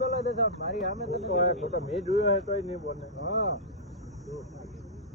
બોલાય દે સાહેબ મારી સામે તો ખોટા મેં જોયો હે તોય નહીં બોલે. હા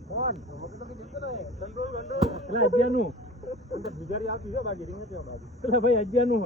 કોણ એટલે અજ્ઞાનું અંદર બિજારી આવતી છે બાકી રીંગ નથી આવતી. એટલે ભાઈ અજ્ઞાનું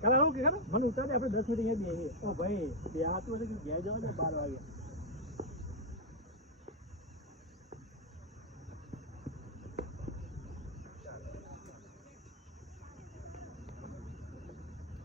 કાલા આવું કે ખરા મને ઉતારે આપણે 10 મિનિટ અહીંયા બેહીએ. ઓ ભાઈ બે હાથું એટલે કે ઘેર જવા દે 12 વાગે.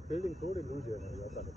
ફિલ્ડિંગ થોડી લૂઝ છે આપણે.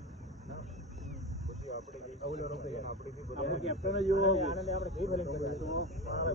પછી આપણે અવલો રોકે આપણે બી બધા આપણે કેપ્ટન જ એવો આનંદ આપણે કઈ ફિલ્ડિંગ કરીએ તો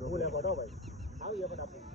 ફૂલે પડો ભાઈ. આવી આપણે આપણે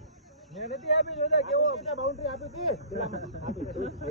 મેં નથી આપી જોતા કેવો બાઉન્ડ્રી આપી હતી.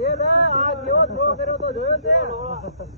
એ ના આ કેવો થ્રો કર્યો તો જોયો તે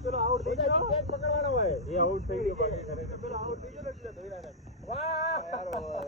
પેલો આઉટ થઈ ગયો કેચ પકડવાનો હોય. એ આઉટ થઈ ગયો બાકી કરે. પેલો આઉટ થઈ ગયો એટલે ધોઈ નાખે. વાહ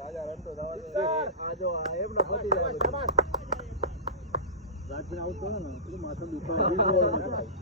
આજા રન તો દાવા દે. આ જો એમનો પતી જાય રાજભાઈ આઉટ થયો ને પેલું માથું દુખાય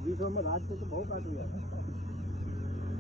20 ઓવરમાં રાજ તો બહુ કાઢું યાર.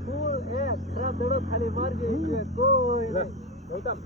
ફૂલ એ ખરાબ દડો ખાલી માર ગઈ છે કોઈ નહીં. ગૌતમ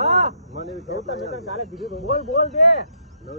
હા મને એવી ખબર મેં તને કાલે કીધું હતું. બોલ બોલ દે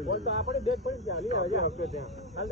બોલ તો આપણે બેટ પડી ગયા લી હજી હપ્તે ત્યાં હાલે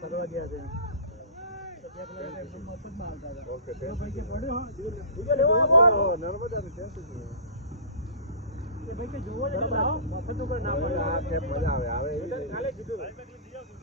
ફરવા ગયા છે ઓકે ભાઈ કે પડ્યો હા બીજો લેવો બોલ નર્મદા ની ટેન્શન છે. ભાઈ કે જોવો છે લાવો મફત ઉપર ના પડે. આ કેપ મજા આવે આવે એ કાલે કીધું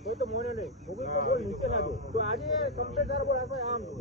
કોઈ તો મોને નહીં મોગી તો બોલ નીચે ના દો તો આજે કમ્પ્લીટ બોલ આપણે આમ દો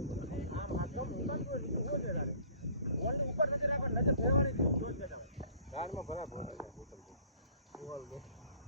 આમ હાથમાં મુકાન તો નીચે હો છે તારે બોલ ની ઉપર નીચે રાખો નજર ફેરવાની જો છે તમે ગાડમાં ભરા બોલ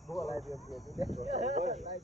બોલ આઈ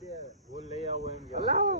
દે બોલ લઈ આવો એમ કે લાવો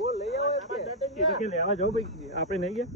બોલ લઈ આવો એમ કે કે લેવા જાવ ભાઈ આપણે નહીં ગયા.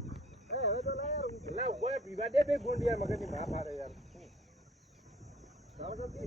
હવે તો લઈ આવો લા ઉભા પીવા દે બે ગુંડ યાર મગજની ના ફારે યાર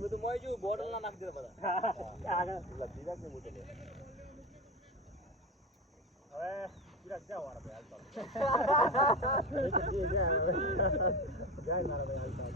બધું મોઈ જો બોટલ ના નાખી દે બધા આગળ લા પીવા કે બોટલ હવે પીરા ક્યાં વાળા ભાઈ હાલ જાય મારા ભાઈ હાલ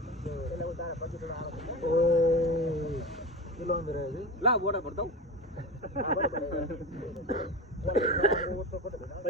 એટલે હું તારા પગ થોડા આરામ ઓય કિલો અંદર છે લા બોર્ડર પડતા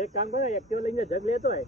એક કામ કરે એક્ટિવા લઈને જગ લેતો હોય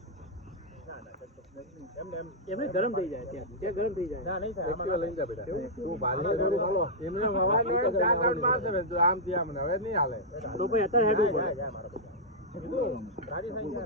એમને ગરમ થઈ જાય ત્યાં ગરમ થઈ જાય. ના નહીં થાય એક્ટિવા લઈને જા બેટા તું બારી થોડું હાલો એમને હવા ને ચાર રાઉન્ડ મારશે ને તો આમ થી આમ ને હવે નહીં હાલે તો ભાઈ અત્યારે હેડવું પડે. જા મારો બેટા કીધું ગાડી થઈ જાય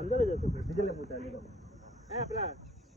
અંદર જ હશે ડીઝલ પૂછાડી દો હે પેલા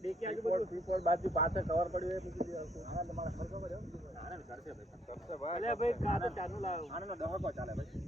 દેખી આજુબાજુ ત્રિપોલ બાજુ પાછળ કવર પડ્યું હોય પછી આનંદ તમારા ખર્ચો કર્યો આનંદ કરશે ભાઈ કરશે ભાઈ અલે ભાઈ કાતો ચાનું લાવ આનંદ દહકો ચાલે ભાઈ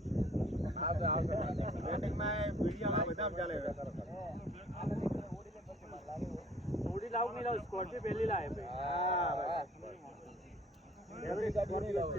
આવશે બેટિંગ માં વિડિયો બધા ચાલે થોડી લાવ નહીં લાવ સ્કોર્પિયો પહેલી લાવે ભાઈ. હા ભાઈ એવરી ગાડી લાવ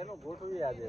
એનો ગોઠવી આજે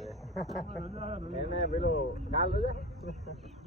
એને પેલો કાલ રજા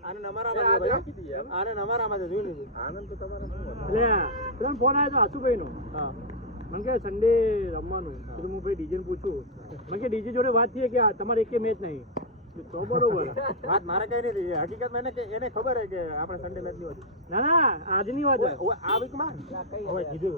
આનંદ અમારામાં છે ભાઈ આનંદ અમારામાં છે જોઈ લીધું આનંદ તો તમારે શું એટલે પેલો ફોન આવ્યો તો આસુભાઈ નો હા મને કે સન્ડે રમવાનું એટલે હું ભાઈ ડીજે પૂછું મને કે ડીજે જોડે વાત થઈ કે તમારે એકે મેચ નહીં તો બરોબર વાત મારે કઈ નથી હકીકતમાં એને ખબર હે કે આપણે સન્ડે મેચ ની હતી ના ના આજની વાત છે. આ વીકમાં હવે કીધું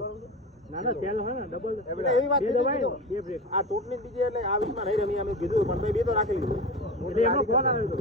ના ના સેલ હોય ને ડબલ એવી વાત બે કીધી દબાય કીધું. બે બ્રેક આ ચૂંટણી બીજી એટલે આ વીકમાં નહીં રમી અમે કીધું પણ ભાઈ બે તો રાખી લીધું એટલે એમનો ફોન આવ્યો હતો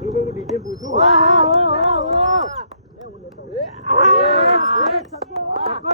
હું કહું ડીજે પૂછું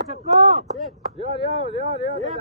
છક્કો એક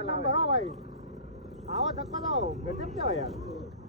નંબર હો ભાઈ આવો છક્કો તો ગજબ કેવાય યાર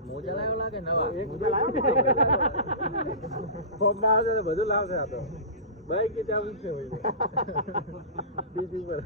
મોજા લાવ્યો લાગે નવા મોજા લાવ્યો ફોર્મ માં આવશે તો બધું લાવશે આ તો બાઈક કે ચાલુ છે હોય બીજી પર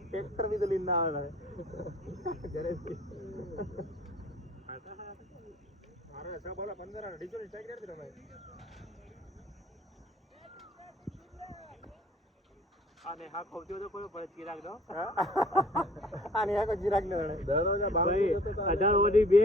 ટ્રેક્ટર બી તો લઈને ના આવે ગરેજથી અરે સા બોલા 15 ડીઝલ સ્ટ્રાઇક કરતી રહે અને હા ખોવતી તો કોઈ પડે ચિરાગ દો આને આ કો જીરાક ને રણે દરરોજ ભાઈ 18 ઓવરની બે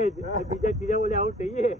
બીજા ત્રીજા બોલે આઉટ થઈ ગયે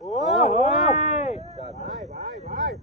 ઓહો ભાઈ ભાઈ ભાઈ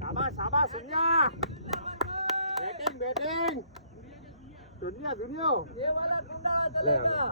શાબાશ શાબાશ સુનિયા બેટિંગ સુનિયા ये वाला टुंडाला चलेगा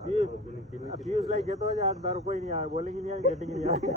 ફ્યુઝ લાઈક જતો છે આજ તારું કોઈ નહીં આવે બોલિંગ નહીં આવે બેટિંગ નહીં આવે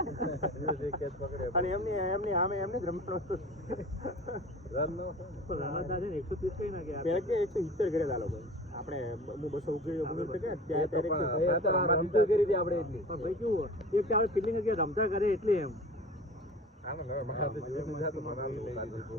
અને એમની સામે એમને જ રમવાનું હતું રાણા છે ને 130 કઈ ના ગયા પહેલા કે 170 કર્યા હતા લોકો આપણે હું 200 ઉકેલ્યો મુગલ કે ત્યારે કરી હતી આપણે એટલી પણ ભાઈ કેવું એક ચાર ફિલ્ડિંગ કે રમતા કરે એટલે એમ આમાં હવે મારા તો જોઈને જાતો મને આમ લાગે બહુ.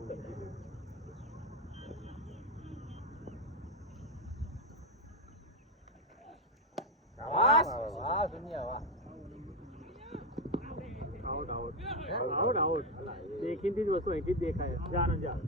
વાહ વાહ દુનિયા વાહ. આઉટ આઉટ આઉટ આઉટ દેખીથી જ વસ્તુ અહીંથી જ દેખાય જાનો જા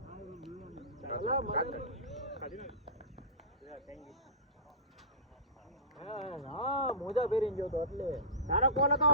હા મોજા પહેરીને ગયો તો એટલે તારો કોલ હતો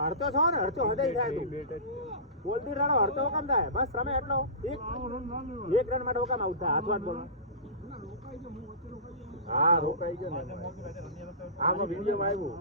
હડતો છો ને હડતો હૃદય થાય તું બોલ દી રાડો હડતો હુકમ થાય બસ રમે એટલો એક રન માટે હુકમ આઉટ થાય હાથવાટ બોલ હા રોકાઈ ગયો ને આમાં વિડીયોમાં આવ્યું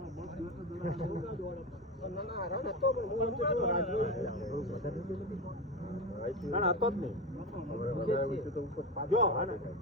રન હતો જ નહીં જો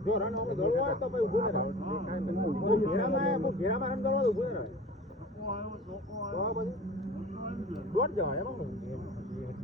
જો રન દોડવો હોય તો પછી ઊભું ના ઘેરામાં રન દોડવો ઊભું ના દોડ જવાય એમાં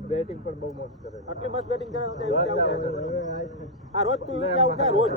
બેટિંગ પણ બહુ મસ્ત કરે આટલી મસ્ત બેટિંગ કરે આ રોજ તું ઊંચા ઉઠાય રોજ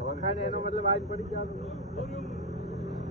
વખાણે એનો મતલબ આજ પડી જવાનું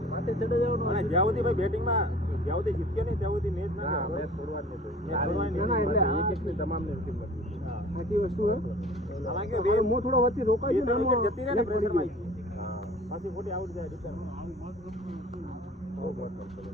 માથે ચડી જવાનું અને જ્યાં સુધી ભાઈ બેટિંગમાં જ્યાં સુધી જીત્યો નહીં ત્યાં સુધી મેચ ના મેચ છોડવાની નહીં તમામને વિકેટ નથી આખી વસ્તુ આમાં કેવું બે હું થોડો વચ્ચે રોકાઈ ગયો વિકેટ જતી રહે ને પ્રેશરમાં પાછી ખોટી આઉટ જાય રિટર્ન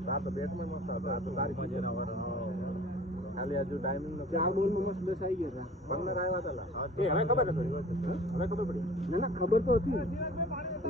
આ તો બેટમાં મસ્ત હતો આ તો તારી મજા ખાલી હજુ ટાઈમિંગ નથી 4 બોલમાં મસ્ત 10 આવી ગયા હતા 15 આવ્યા હતા એ હવે ખબર નથી હવે ખબર પડી ના ખબર તો હતી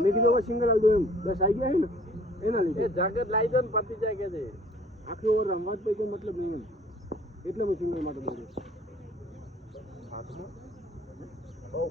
મેં કીધું હવે સિંગલ આવી દો એમ 10 આવી ગયા હે ને એના લીધે એ જગત લાવી દો ને પતી જાય કે છે આખી ઓવર રમવા જ કોઈ મતલબ નહીં એમ એટલે મેં સિંગલ માટે બોલ્યો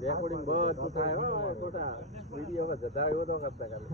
રેકોર્ડિંગ બધું થાય હો ખોટા વિડીયો માં જતા એવો તો કરતા ખાલી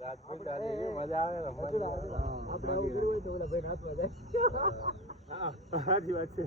રાજકોટ આજે મજા આવે આપણે આવું કરવું હોય તો ઓલા ભાઈ હાથમાં જાય હા સાચી વાત છે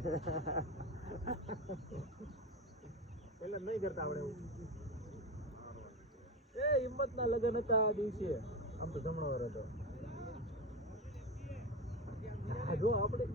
પેલા નહીં કરતા આપણે એવું એ હિંમતના લગન હતા આ દિવસે આમ તો જમણવાર હતો જો આપણે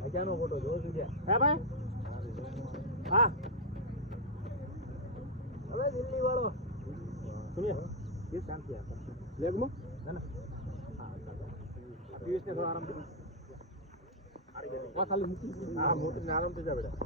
મજાનો ફોટો જો સુજ્યા હે ભાઈ હા હવે દિલ્હી વાળો સુનિએ એ શાંતિ આપો લેગમાં ના ના હા પિયુષ ને થોડો આરામ કરી ખાલી મૂકી હા મોટી ને આરામ થઈ જાય બેટા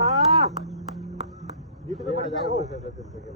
હા જીત પડી ગયા હો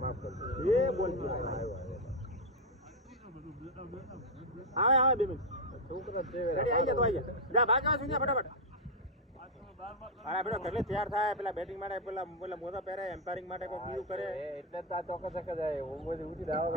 માફ કરજો એ બોલ આવ્યો આવે 2 મિનિટ છોકરા છે રેડી આવી જા તો આવી જા જા ભાગવા સુનિયા ફટાફટ અરે બેટા એટલે તૈયાર થાય પેલા બેટિંગ માટે પેલા મોજા પહેરે એમ્પાયરિંગ માટે કોઈ બીજું કરે એટલે તો આ ચોક્કસ જ જાય હું બધી ઊંચી દાવા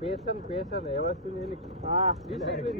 પેશન એ વસ્તુ એની હા ડિસિપ્લિન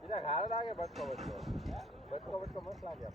બીજા ઘારો લાગે બચકો મસ્ત લાગે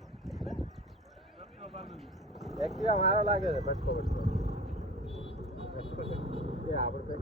એક્ટિવા મારો લાગે છે બચકો એ આપણે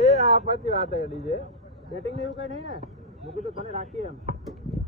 એ આ પછી વાત એડી છે બેટિંગ ને એવું કઈ નહીં ને મૂકી તો તને રાખીએ એમ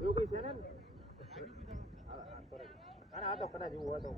એવું કઈ છે ને અરે આ તો કદાચ એવું હોય તો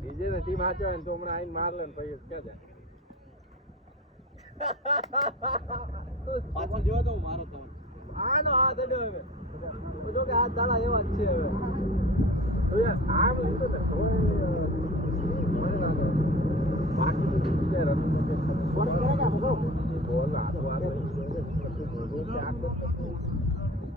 બીજે ને ટીમ હાચો ને તો હમણાં આઈને માર લે ને પછી ક્યાં જાય પાછળ જોયો તો મારો તો આનો હાથ અડ્યો હવે જો કે હાથ દાડા એવા જ છે હવે તો યાર આમ લીધો ને તો બાકી તો બીજે રન બોલ કરેગા મગો બોલ હાથ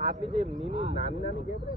આટલી જે નાની ગેમ રે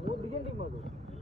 હું બીજી ટીમમાં હતો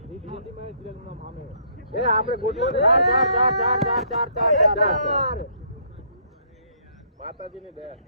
બીજી ટીમમાં સિરાજનું નામ આમે એ આપણે ગોઠવો ને 4 માતાજીની દયા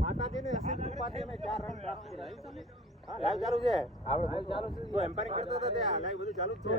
માતાજીની અસીમ કૃપાથી અમે 4 રન પ્રાપ્ત કર્યા હા લાઈવ ચાલુ છે આપણે ચાલુ છે તો એમ્પાયરિંગ કરતો હતો ત્યાં લાઈવ બધું ચાલુ જ છે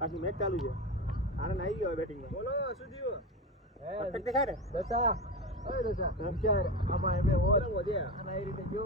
આખી મેચ ચાલુ છે આનંદ આવી ગયો બેટિંગમાં બોલો સુજીવ પરફેક્ટ દેખાય ને દશા ઓય દશા વિચાર આમાં એમે હોત વધ્યા અને એ રીતે જો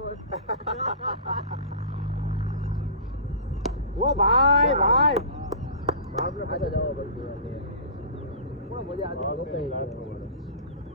ઓ ભાઈ બાપને પાછા જવા પડશે કોણ પછી આ રોકાઈ ગયા.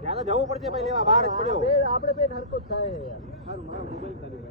ત્યાં તો જવું પડશે ભાઈ લેવા, બહાર જ પડ્યો. આપણે બે હરકો જ થાય યાર. સારું મારા મોબાઈલ કાઢી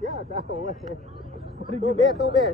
ક્યાં હતા? તું બે તારે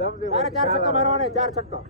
4 છક્કા મારવાને, 4 છક્કા.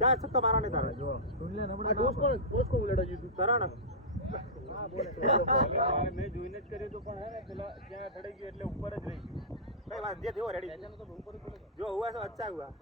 4 છક્કા મારવાને તારે. આ ટોસ કોણ ઉલેડા જીતું તારા ને મેં જોઈને જ કર્યો તો પણ હે ને પેલા ત્યાં ચડી ગયો એટલે ઉપર જ રહી ગયું. કઈ વાત જે થયો રેડી જો હુઆ તો અચ્છા હુઆ.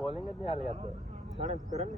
બોલિંગ જ નહીં હાલે યાર. કરણ કરણ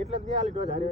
એટલે જ નહીં હાલી ટોચ હારી.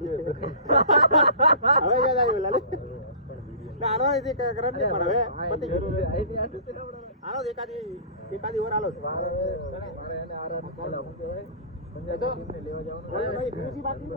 હવે યાદ આવ્યું લાલે. ના આનો એ કરણ નહીં પણ હવે પતી ગયું. આનો એકાદી ઓવર આલો. મારે એને આરામ કાલા હું કહેવાય સંજય ટીમને લેવા જવાનું. ભાઈ બીજી બાકી બહુ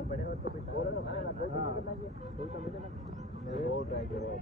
ટ્રાય કર્યો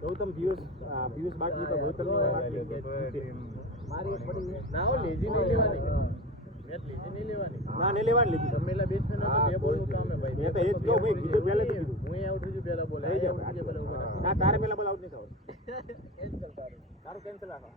ગૌતમ પિયુષ બાકી તો ગૌતમ મારી એક પડી ના હો લેજી નહીં લેવાની. મેચ લેજી નહીં લેવાની. ના ને લેવાની લીધી. રમેલા બેટ્સમેન હતો બે બોલનું કામ હે ભાઈ. મેં તો એ જ કહું ભાઈ કીધું પહેલા જ કીધું. હું આઉટ રહ્યું પહેલા બોલે. થઈ જાય. ના તારે પેલા બોલ આઉટ નહીં થવાનું. તારું કેન્સલ રાખો.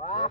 વાહ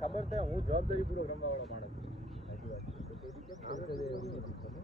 ખબર છે હું જવાબદારી પૂર્વક રમવા વાળો માણસ છું.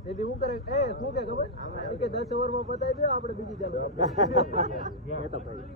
તેથી હું કરે શું કે ખબર કે 10 ઓવરમાં પતાવી દો આપણે બીજી ચાલુ. એ તો ભાઈ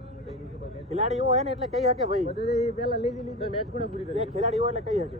ખેલાડી એવો હે ને એટલે કહી શકે ભાઈ. બધું એ પહેલા લીધી મેચ કોને પૂરી કરી. એ ખેલાડી હોય એટલે કહી શકે.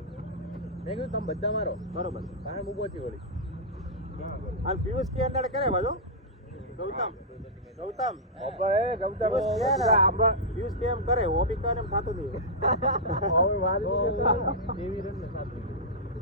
મેં કીધું તમે બધા મારો બરોબર. કારણ હું પહોંચી વળી. હાલ પિયુષ કે અંદર કરે બાજુ ગૌતમ પિયુષ કે એમ કરે ઓપી કરે એમ થતું નહીં. હવે વાત એવી રન ને સાત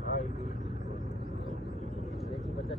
હા 150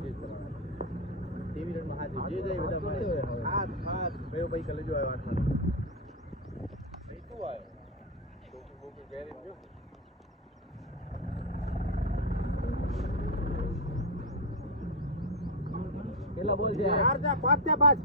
તેવી રનમાં હાથ જે જાય બધા મારે હાથ કયો ભાઈ કલે જો આવ્યો આઠમાં નહીં તું આવ્યો તો ગેરેજ જો કેટલા બોલ છે 4 છે 5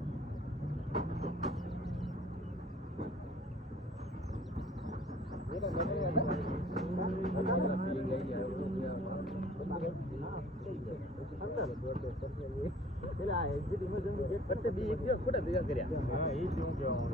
પેલા એક્ઝિટ ઇમરજન્સી ગેટ કરતે બી એક દિવસ ખોટા ભેગા કર્યા. હા એ જ હું કહેવાનું.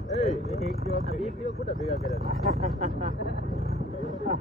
એક દિવસ ખોટા ભેગા કર્યા.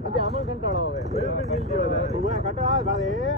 એટલે આમાં કંટાળો આવે. બરાબર મિલ દેવા તું કટો આ ભાઈ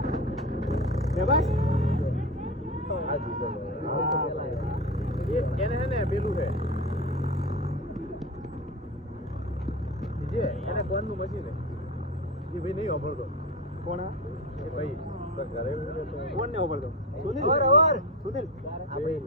કે બસ એને હે ને પેલું છે જે એને કોનનું મશીન છે એ ભાઈ નહીં વાપરતો. કોણ એ ભાઈ કોણ ને ઓપર દો સુનિલ સુનિલ આ ભાઈ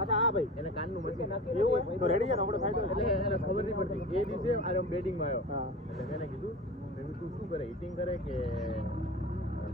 અચ્છા હા ભાઈ એને કાનનું મશીન એવું હોય તો રેડી છે ને આપણે ફાયદો એટલે એને ખબર નહીં પડતી. એ દિવસે આ બેટિંગમાં આવ્યો હા એટલે મેં એને કીધું મેં તું શું કરે હિટિંગ કરે કે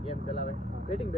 ગેમ ચલાવે. બેટિંગ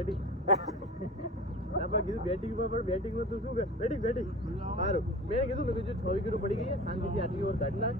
આપણે કીધું બેટિંગમાં પણ બેટિંગમાં તું શું કરે બેટિંગ સારું મેં કીધું 6 વિકેટો પડી ગઈ શાંતિથી આટલી ઓવર કાઢી નાખ.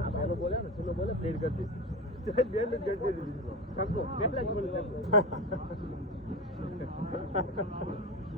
આ પહેલો બોલે ને છેલ્લો બોલે પ્લેડ કરી દીધી. છક્કો કેટલા જ બોલે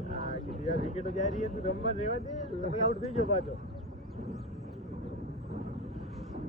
હા કીધું યાર વિકેટો જાય રહી તું રમવા રહેવા દે તમે આઉટ થઈ ગયો પાછો.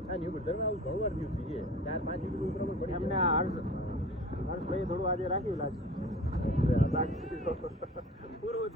આ ન્યુ બધામાં આવું ઘણું વાર થયું છે 4-5 વિકેટ ઉપર પડી એમને હર્ષભાઈ થોડું આજે રાખ્યું લાજ પૂરું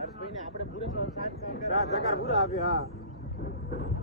હર્ષભાઈને આપણે પૂરા 7 જગાર પૂરા આપ્યો હા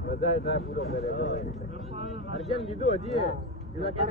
બધાય ટ્રાય પૂરો કરે અર્જન કીધું હજી કીધું કે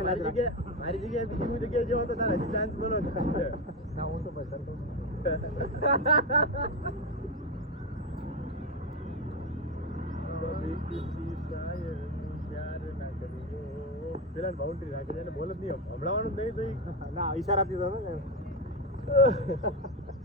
મારી જગ્યાએ બીજી જગ્યાએ જેવો તો તારે હજી ચાન્સ બનો છે. ના હું તો બસ પેલા બાઉન્ડ્રી રાખે છે એને બોલ જ નહીં હમણાવાનું જ નહીં તો ના ઈશારાથી તો ને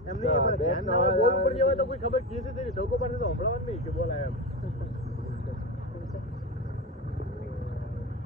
એમ નહીં પણ ધ્યાન ના હોય બોલ ઉપર જેવા તો કોઈ ખબર કે છે તેની ધોકો પડે તો હમણાવાનું નહીં કે બોલ આયા એમ.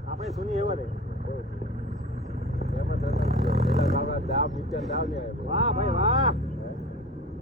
આપણે સુની એવા ને એમાં પેલા કાકા દાવ નીચે દાવ ને આવ્યો વાહ ભાઈ વાહ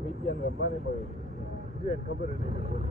નીચે રમવાની પડે જે ખબર જ નહીં બોલ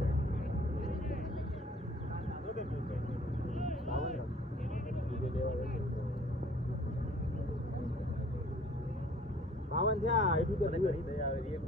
બાવન થયા એટલું તો ઘણી દયા આવે એક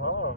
હા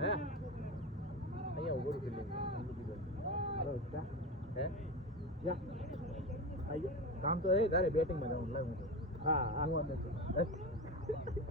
હે અહીંયા ઉભો ફિલ્ડિંગ હે જા કામ તો એ તારે બેટિંગમાં જવાનું લાવ હું તો હા હા હું અંદર છું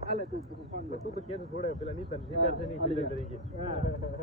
આલે તું તો કે તો છોડે પેલા નીતન જીગર છે ની ફિલ્ડર તરીકે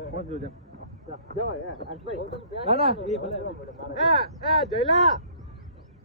પહોંચજો જા જવાય હર્ષભાઈ ના ના એ ભલે એ જયલા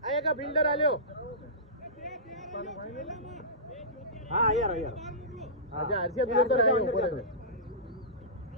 આ એક ફિલ્ડર આલ્યો હા યાર યાર આજે હર્ષિયા તું અંદર આવ્યો ઉપર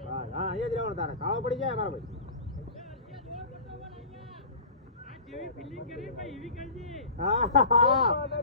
હા હા અહીંયા જ રહેવાનું તારે કાળો પડી જાય મારા ભાઈ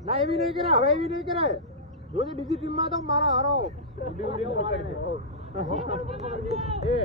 ના એવી નહીં કરે હવે એવી નહીં કરે જોજે બીજી ટીમમાં તો મારો હારો એ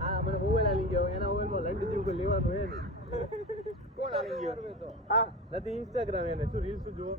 આ મને મોબાઈલ આલી ગયો એના મોબાઈલમાં લંડ જેવું કોઈ લેવાનું હે નહીં કોણ આલી ગયો હા નથી ઇન્સ્ટાગ્રામ એને શું રીલ્સ જુઓ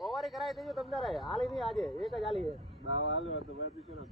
ઓવરે કરાવી દેજો તમને રે હાલી નહીં આજે એક જ હાલી છે ના હાલો તો વાત કરો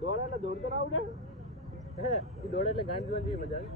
દોડે એટલે દોડતો ના આવડે હે એ દોડે એટલે ગાંડી જોવાની જેવી મજા આવે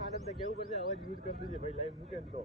આનંદ કેવું પડશે અવાજ મ્યુટ કરી દેજે ભાઈ લાઈવ મૂકે ને તો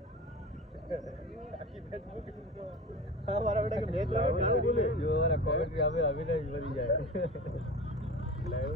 આખી મેચ મૂકે તો હા મારા બેટા કે મેચ લાવે કાલ બોલે જો મારા કોમેન્ટ્રી આવે અવિનય વધી જાય લાઈવ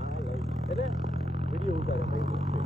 હા લાઈવ એટલે વિડિયો ઉતારે ભાઈ મૂકશે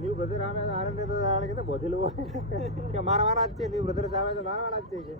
ન્યુ બ્રધર આવે તો આનંદ તો આને કે બોધેલું હોય કે મારવાના જ છે ન્યુ બ્રધર આવે તો મારવાના જ છે કે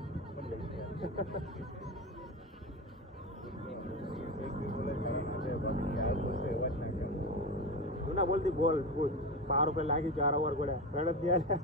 તું ના બોલતી બોલ પૂછ 5 રૂપિયા લાગી 4 ઓવર ગોળ્યા રણત દિયા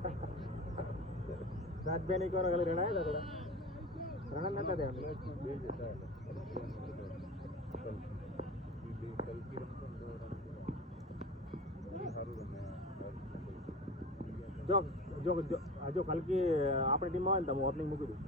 રાત બે નહીં કરો ખાલી રણાય થોડા રણત નતા દે જો જો જો કલકી આપણી ટીમ આવે ને તો હું ઓપનિંગ મૂકી દઉં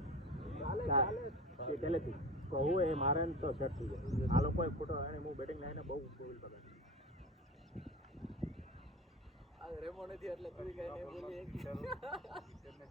પહેલેથી કહું એ મારે ને તો સેટ થઈ જાય આ લોકોએ ખોટો એને હું બેટિંગ લાવીને બહુ ફૂલ પકડ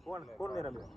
કોણ કોણ નહીં રમ્યો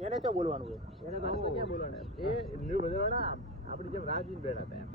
એને તો બોલવાનું હોય એને તો ક્યાં બોલવાના એ ન્યુ બદલવાના આપણી જેમ રાજવીન બેઠા હતા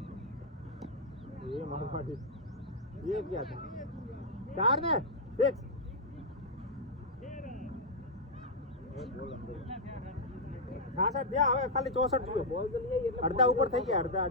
એ મારું પાટી એ ક્યાં હતા 4 ને 6 66 થયા હવે ખાલી 64 જોઈએ બોલ તો લઈ એટલે અડધા ઉપર થઈ ગયા અડધા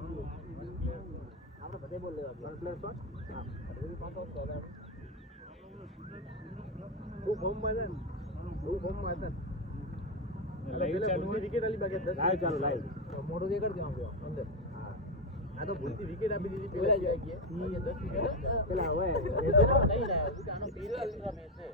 આપણે બધે બોલ લેવા વન પ્લેયર શોટ હા બહુ ફોર્મમાં છે બહુ ફોર્મમાં હતા વિકેટ આલી બાકી લાઈવ ચાલુ લાઈવ મોટું દેખાડ દે અંદર આ તો ભૂલથી વિકેટ આપી દીધી પેલા જાય કે 10 વિકેટ પેલા હોય નહીં રહ્યો આનો પેલા મેચ છે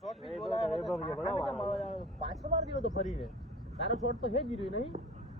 શોટ બી બોલાયો પાછો માર દીધો તો ફરીને તારો શોટ તો હે જ રહ્યો નહીં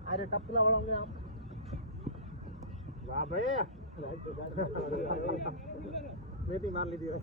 આરે ટપલા વાળો આમ વાહ ભાઈ મેથી માર લીધી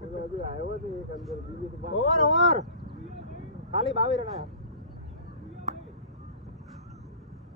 હજુ આવ્યો તો એક અંદર બીજી ઓવર ઓવર ખાલી 22 રન આયા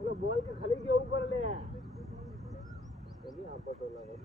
ઓલો બોલ કે ખાલી ગયો ઉપર લે કદી આપો તો લાગે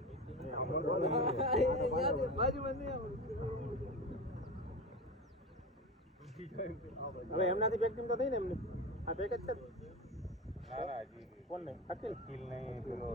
બાજુમાં નહીં હવે એમનાથી બેક ટીમ તો થઈ ને એમની આ બેક જ છે ના હજી કોણ નહીં અકિલ કિલ નહીં પેલો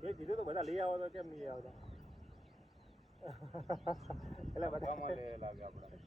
બે કીધું તો બધા લઈ આવો તો કેમ નહીં આવતા એટલે બધા લે લાગે આપણે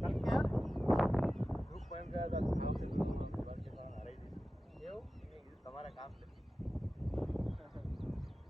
કલ કે ગ્રુપ પોઈન્ટ ગયા હતા એવું તમારે કામ છે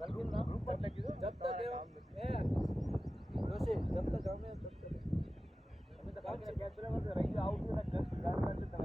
कल भी ना ग्रुप पर लगी जब तक ए जोशी जब तक हमें जब तक हमें तो काम कैसे में से रही आउट में तक गाड़ करते तक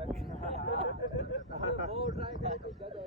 वो ट्राई करके ज्यादा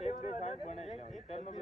एक दे चांस बने टेन में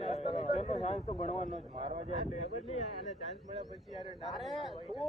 चांस तो बनવાનો જ મારવા જાય ખબર નહીં આને ચાન્સ મળ્યા પછી યાર અરે ઓ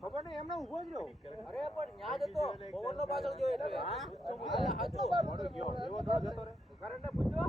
ખબર નહીં એમને ઊભો જ રહ્યો અરે પણ યાદ હતો બોલનો પાછળ ગયો એટલે હા સાચો મોડો ગયો એવો તો જતો રે કરંટને પૂછો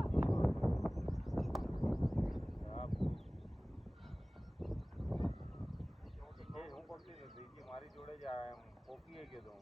મારી જોડે જ આયા પોકી ગયો તો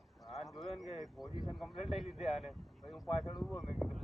પોઝિશન કમ્પ્લીટ લઈ લીધી આને પછી હું પાછળ ઊભો મેં કીધું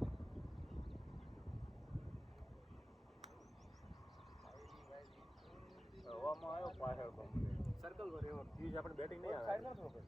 હવામાં આવ્યો પાછળ સર્કલ પર એવો ઈ આપણે બેટિંગ નહીં આવે સાઈડમાં થોડો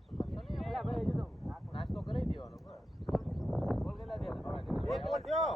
અલા ભાઈ હજી તો નાસ્તો કરી દેવાનો બોલ કેટલા દે એક બોલ થયો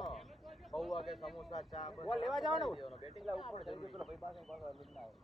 પૌવા કે સમોસા ચા બોલ લેવા જવાનો બેટિંગ લા ઉપર જઈ ગયો ભાઈ પાસે લીધા આવે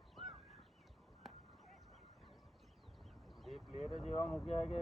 જે પ્લેયર જ એવા મૂક્યા કે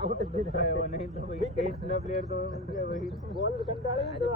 આઉટ જ દીધા નહીં તો ભાઈ ટેસ્ટના પ્લેયર તો મૂક્યા ભાઈ બોલ કંટાળી તો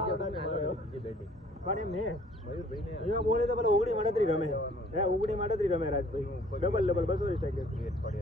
જે બેટિંગ પણ એમ ને મયુરભાઈ ને એવા બોલે તો પેલા 19 રમે હે 19 રમે રાજભાઈ ડબલ 200 સ્ટ્રાઇક પ્લેયર પડે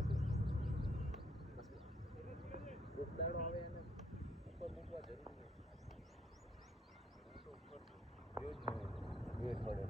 ઉતારો આવે અને ઉપર મૂકવા જરૂરી વેટ પડે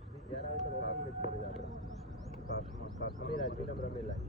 નથી જ્યારે આવે તો રોકિંગ જ કરી આપણે સાતમાં અમે રાજવીના રમેલા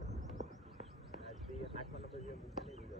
આજથી 8 નંબર જે મૂકી નહીં દીધો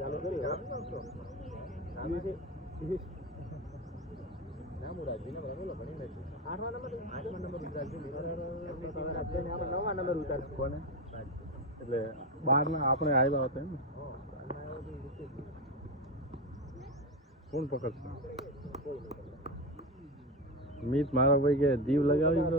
ચાલુ કરી ના હું રાજવીના રમેલો ઘણી મેચ 8મા નંબર ઉતારજો આપણે 9મા નંબર ઉતારશું કોને એટલે 12 ના આપણે આવ્યા હતા એમ કોણ પકડશે મીત મારા ભાઈ કે દીવ લગાવી દો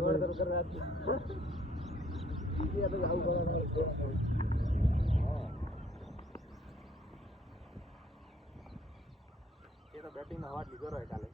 એ તો બેટિંગ માં હવાટ લીધો રહ્યો કાલે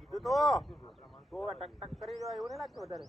કીધું તો ટક ટક કરી જો એવું નહીં લાગતું વધારે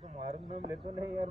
તું મારું નામ લેતો નહીં યાર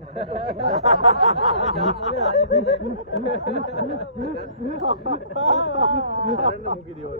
મૂકી દેવો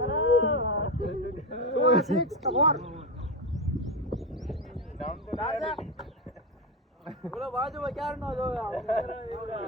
બોલો બાજુમાં ક્યારે નો જોવે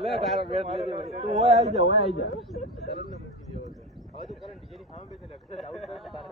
લે તારો બેટ લેજો તું ઓય આવી જા કરંટ મૂકી દેવો હવે તો કરંટ જેની સામે બેસેલા કદાચ આઉટ કરે તો તારે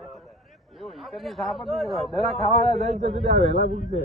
એવું ઈકરની થાપ જ નહીં દડા ખાવાના દઈ તો સીધા વહેલા પૂછશે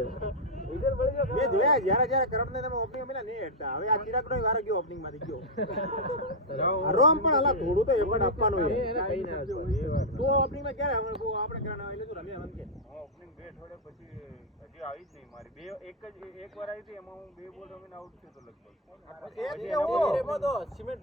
મેં જોયા જ્યારે કરંટ ને તમે ઓપનિંગ મેલા નહીં હેડતા હવે આ ચિરાગ નો વારો ગયો ઓપનિંગ માંથી ગયો રોમ પણ હલા થોડું તો એફર્ટ આપવાનું એને કઈ ના તો ઓપનિંગ માં ક્યારે આપણે કરવાનું એટલે તું રમ્યા એમ કે ઓપનિંગ બે થોડે પછી હજી આવી જ નહીં મારી બે એક વાર આવી હતી એમાં હું 2 બોલ રમીને આઉટ થયો તો લગભગ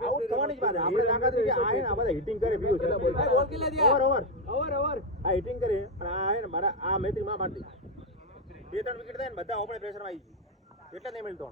આઉટ થવાની જ વાત છે. આપણે તાકાત છે કે આ હે ને આ બધા હિટિંગ કરે બીજું છે બોલ કેટલા દિયા ઓવર આ હિટિંગ કરે અને આ હે ને મારા આ મેચી માં મારતી 2-3 વિકેટ થાય ને બધા આપણે પ્રેશર માં આવી ગઈ એટલે નહીં મળતો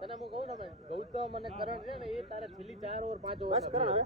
તને હું કહું ને ગૌતમ અને કરણ છે ને એ તારે છેલ્લી 4 ઓવર 5 ઓવર બસ કરણ હવે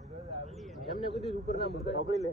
એમને કીધું ઉપર ના મૂકાય ઓપરી લે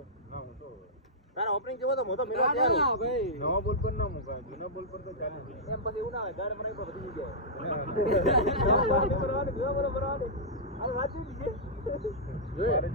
તારા ઓપનિંગ જેવો તો મોટો મિલો છે ભાઈ નવા બોલ પર ના મુકાય જૂના બોલ પર તો ચાલે છે એમ પછી એવું ના હોય ગાડ મને ઉપર વધી જાય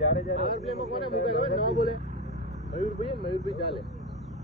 જ્યારે પાવર પ્લે માં કોને મૂકાય ખબર નવા બોલે મયુરભાઈ ચાલે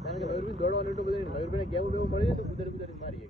કારણ કે મયુરભાઈ દોડવાનું એટલું બધું મયુરભાઈ ને કેવું બેવું મળી જાય તો કુદરતી મારીએ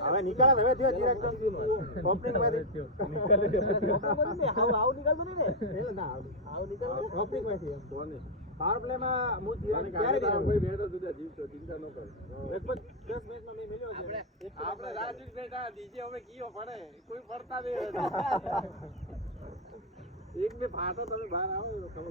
હવે નીકળે હવે ધીરે ધીરે ઓપનિંગ માંથી ઓપનિંગ માંથી પાવર પ્લે માં હું ક્યારે ભાઈ બેટો જુદા જીવતો ચિંતા ન કર લગભગ 10 મેચ નો મેં મળ્યો છે આપણે રાજવીર બેટા ડીજે હવે કીયો પડે કોઈ પડતા નહીં એક બે ફાટો તમે બહાર આવો તો ખબર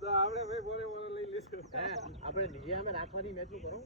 તો આપણે ભાઈ બોલે લઈ લેશું આપણે ડીજે અમે રાખવાની મેચ નું કરો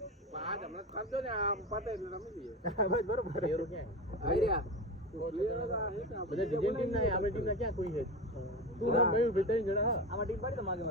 આજ હમણાં કરજો ને આ પતે એટલે રમી લઈએ બસ બરોબર એરો ક્યાં આઈ રહ્યા બધા ડીજે ટીમ ના આપણી ટીમ ના ક્યાં કોઈ છે તું ના મયુરભાઈ ત્રણ જણા હા આમાં ટીમ પાડી તો માગે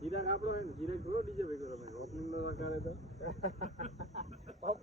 જીરાક આપણો હે ને જીરાક થોડો ડીજે ભેગો રમે ઓપનિંગ નો કરે તો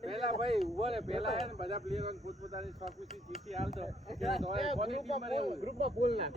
પેલા ભાઈ ઉભો ને પેલા હે ને બધા પ્લેયરો પોતપોતાની સ્ટોકુસી ચીઠી હાલતો કે તમારે કોની ટીમ માં રહેવું ગ્રુપમાં પોલ ના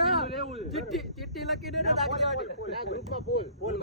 ના ચિઠ્ઠી લખીને નાખી દેવાની ના ગ્રુપમાં પોલ પોલ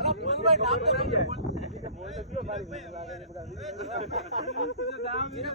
અલા પોલભાઈ નામ તો નહીં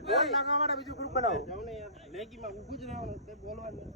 પોલ નાખવા માટે બીજું ગ્રુપ બનાવો લેગીમાં ઊભું જ રહેવાનું તે બોલવાનું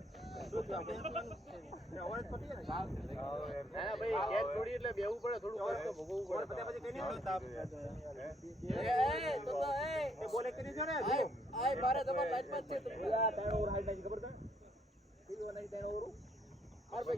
અવાજ પતી ને ના ભાઈ કેચ છોડી એટલે બેવું પડે થોડું કષ્ટ ભોગવવું પડે પછી કઈ નહીં એ બોલે કરી જો ને આય બારે તમાર લાઈટ માં છે ત્રણ ઓવર હાઈટ નાખી ખબર છે કિલો નહીં ત્રણ ઓવર અમારે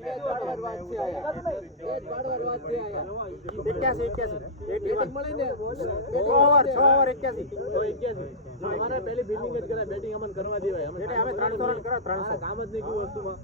પહેલી ફિલ્ડિંગ જ કરાય, બેટિંગ અમને કરવા દેવાય. અમે 300 રન કરો, 300 કામ જ નહીં કોઈ વસ્તુમાં.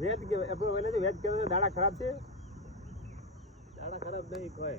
વેદ કે એટલે વેદ કે દાડા ખરાબ છે, દાડા ખરાબ નહીં કોઈ.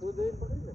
તું જઈને પડી ને.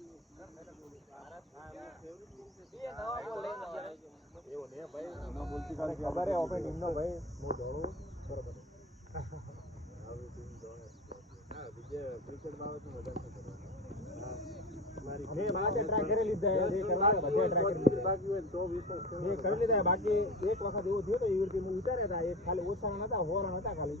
બાકી એક વખત એવું થયું તો એ રીતે હું ઉતાર્યા હતા, એક ખાલી ઓછા નતા, 100 રન હતા ખાલી,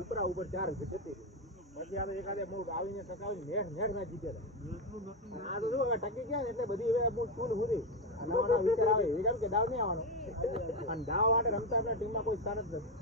ઉપરા ઉપર 4 જતી રહી. પછી આ તો એકાદે મોટ આવીને ટકાવી નેટ ના જીત્યા હતા. આ તો શું હવે ટકી ગયા ને એટલે બધી હવે હું ટૂલ હુરી નવા વિચાર આવે એ કેમ કે દાવ નહીં આવવાનો, અને દાવ માટે રમતા આપણા ટીમમાં કોઈ સ્થાન જ નથી.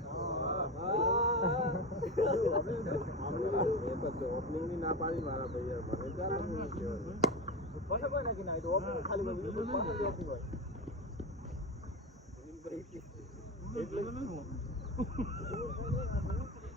ઓપનિંગ ની ના પાડી મારા ભાઈ, મને ચાલે પછી કોઈ નક્કી ના, તો ઓપનિંગ ખાલી ઓપનિંગ હોય.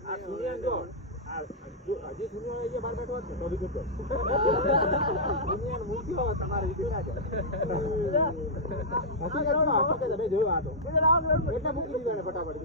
આ સુનિયન જો હજી સુનિયન જે બાર બેઠો હતો તો બી જતો સુનિયન મૂક્યો તમારે વિકેટ ના જાય. તમે જોયું આ તો એટલે મૂકી દીધો એને ફટાફટ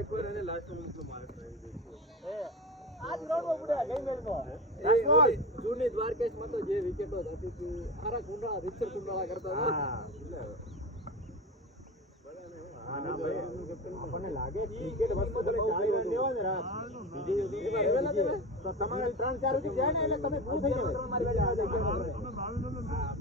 એકવાર એને લાસ્ટ મિનિટમાં મારે ટ્રાય આજ ગ્રાઉન્ડમાં પડ્યા ગઈ મેચમાં જૂની દ્વારકેશમાં તો જે વિકેટો હતી કે આરા કુંડાળા રીતસર કુંડાળા કરતા હતા. આપણને લાગે ક્રિકેટ વસ્તુ ભલે 40 રન દેવા ને રાત તો તમારે 3-4 સુધી જાય ને એટલે તમે પૂરું થઈ જાય.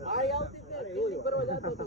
ભાઈ આવતી જ નહીં, ફિલ્ડિંગ કરવા જતો હતો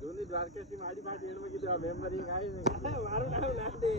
જૂની દ્વારકેશી મારી પાસે એડમાં કીધું આ મેમ્બરિંગ આવી ને મારું નામ ના દે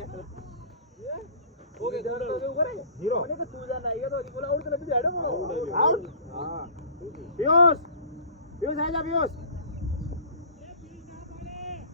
ઓકે ગોળ તો કરે હીરો મને કે તું જા ના એ તો બોલ આઉટ કરે બીજે હેડો બોલો આઉટ. હા પિયુષ આઈ જા પિયુષ.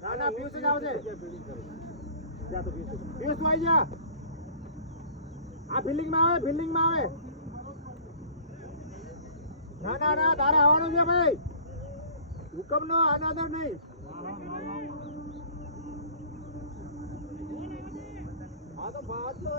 ના પિયુષ જ આવશે. જા તો પિયુષ તું આઈ જા. આ ફિલ્ડિંગ માં આવે ના તારે આવવાનું છે ભાઈ, હુકમ નો અનાદર નહીં. આ તો બાદ લો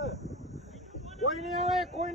કોઈ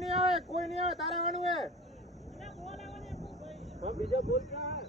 નહીં આવે તારે આવવાનું હે. हम બીજા બોલ ક્યાં હે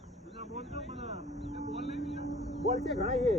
બોલ છે ઘણા છે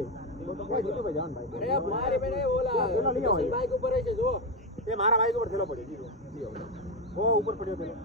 તો કોઈ જીતો ભાઈ જાન ભાઈ. અરે મારે મેને ઓલા પેલો લઈ આવો. બાઈક ઉપર છે જો એ મારા બાઈક ઉપર થેલો પડ્યો દીધો ઓ ઉપર પડ્યો થેલો.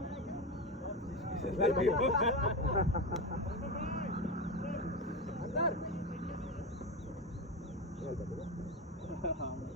અંદર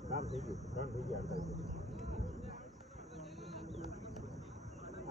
કામ થઈ ગયું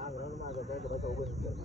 આ રનમાં આગળ જાય તો બધા ઉભો થઈ જાય.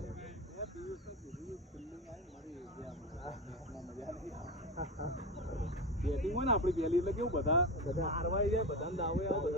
બેટિંગ હોય ને આપણી પહેલી એટલે કેવું બધા હારવાઈ જાય બધાને દાવે આવે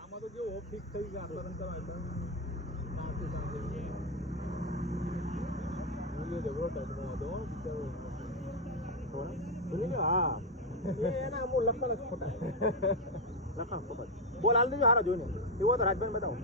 આમાં તો કેવું ઓફ ફિક્સ થઈ ગયા આટલા રન કરવા ઝઘડો ટચમાં હતો બિચારો હા એના અમુક લખણ જ ખોટા લખણ ખોટા બોલ હાલ દેજો હારા જોઈને એવો તો રાજભાઈ બતાવો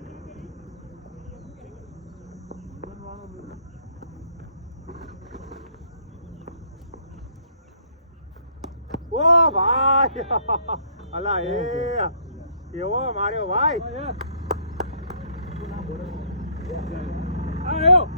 ઓ ભાઈ અલા એ કેવો માર્યો ભાઈ આયો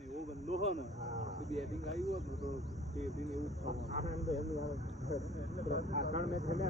એવો ગંદો હોય ને બેટિંગ આવ્યું હતું તો તે દિન એવું જ થવાનું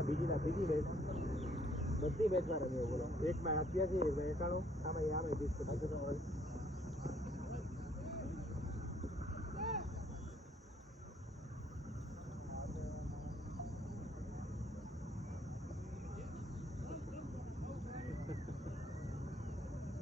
બીજી મેચ બધી મેચમાં રમ્યો બોલો એક માં 88 એક માં 91 આમાં આવે 20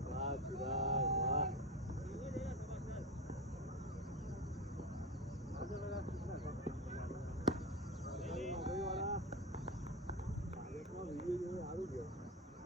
વાહ ચિરાગ વાહ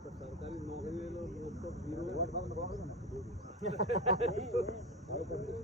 સરકારી નોકરી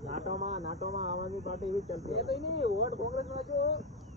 નાટોમાં આવવાની પાર્ટી એવી ચાલતી એ તો નહીં વોટ કોંગ્રેસમાં જો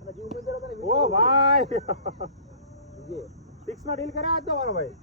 અને જે ઉમેદવાર હતા ને ઓ ભાઈ 6 માં ડીલ કરાવ તો મારો ભાઈ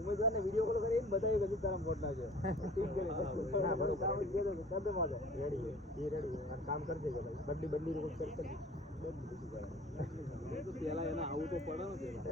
ઉમેદવારને વિડીયો કોલ કરીને બતાવ્યું કે હજુ તારા વોટ નાખ્યો ઠીક કરી ના, બરોબર. કદમ વાળો રેડી એ રેડી અને કામ કરી દેજો ભાઈ બદલી રોજ કરી તો પેલા એને આવું તો પડે ને પેલા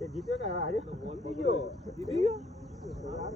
એ જીત્યો કે હારે જીતી ગયો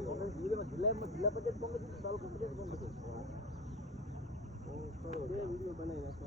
કોંગ્રેસ જિલ્લા પંચાયત કોંગ્રેસ જીતી, તાલુકા પંચાયત કોંગ્રેસ જીતી. બે વિડીયો બનાવી નાખો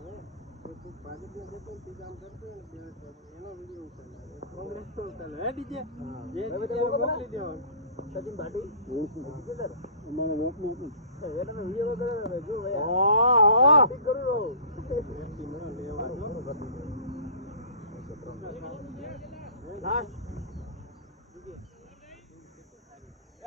હવે તું ભાજપમાં જતો ને તે કામ કરતો ને એનો વિડીયો ઉતાર કોંગ્રેસ તો ઉતાર હે ડીજે જે હવે તો જીતે ખબર મોકલી દેવાનો સચિન ભાટી જીતેન્દ્ર અમારો વોટ નહોતું એનો વિડીયો કોલ કરે જો ભાઈ ઓહો ઠીક કરું રહો લાસ્ટ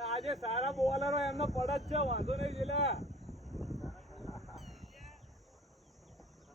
આજે સારા બોલરો એમનો પડે જ છે વાંધો નહીં જેલા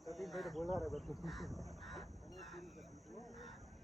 સચિનભાઈ તો બોલવા રે બધું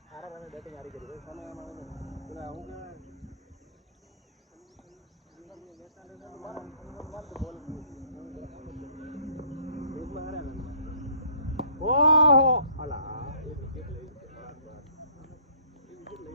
સારા રમે બેટિંગ હારી કરી ભાઈ પેલા હું ઓહો અલા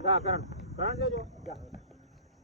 જા કરણ જોજો જા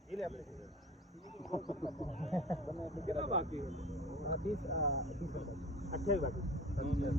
ઈ લે આપણે કેટલા બાકી 28 બાકી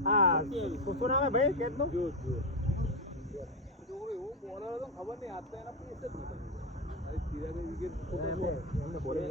હા શું નામ હે ભાઈ કેતનું જો એવું બોલર હતો ખબર નહીં આજ તો એના પેસ જ નથી ચિરાગે વિકેટ એમને બોલિંગ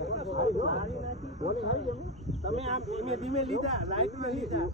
બોલિંગ હારી એમની તમે આમ ધીમે ધીમે લીધા રાઈટમાં લીધા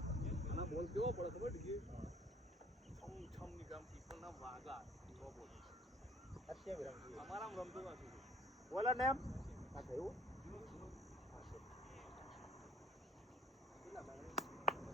આના બોલ કેવો પડે ખબર ડીજે છમ છમ ની કામ કીપરના વાગા નો બોલ અમારા રમતો નથી બોલર ને એમ આ થયું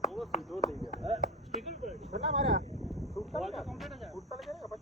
થોડો સીધો થઈ ગયો કેટલા માર્યા સુડતાલીસ કે 25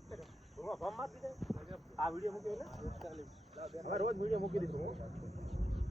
ટકા ફોર્મ મારી દે આ વિડિયો મૂક્યો ને હવે રોજ વિડિયો મૂકી દઈશું હું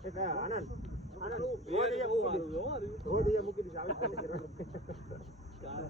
એક આનંદ રોજ અહીંયા મૂકી દઈશ આવી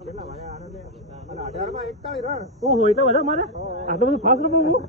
કેટલા માર્યા આનંદ 18 માં 41 રન ઓહો એટલા બધા મારે આટલું બધું ફાસ્ટ રમવું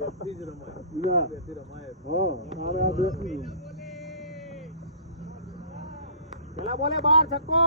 બેસી જ રમાય બેસી રમાય પેલા બોલે 12 છક્કો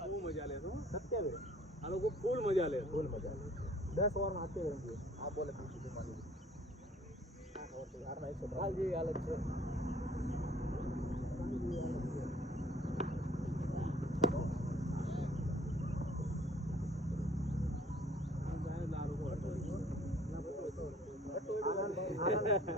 બહુ મજા લે છો 27 આ લોકો ફૂલ મજા લે 10 ઓવર માં 28 રન જોઈએ આ બોલે 30 સુધી માંગી હાલ જેવી હાલત છે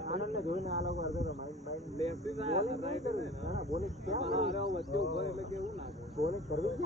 આનંદ ને જોઈને આ લોકો અડધો માઇન્ડ લેફ્ટી રાઈટ ના બોલિંગ ક્યાં અરે વચ્ચે ઉભો એટલે કેવું નાખે બોલિંગ કરવી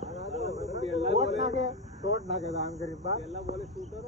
પહેલા શોટ બોલે નાખે તો આમ કરી બા પહેલા બોલે શૂટર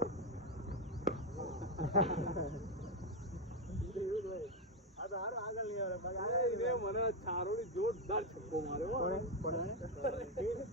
મને ચારોડી જોરદાર છક્કો માર્યો કોણે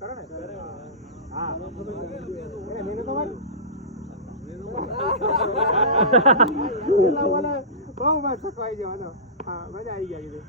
કરે હા એ મેને તો ભાઈ પેલા વાલા બહુ મસ્ત સકવાઈ જવાનો હા મજા આવી ગયા કીધું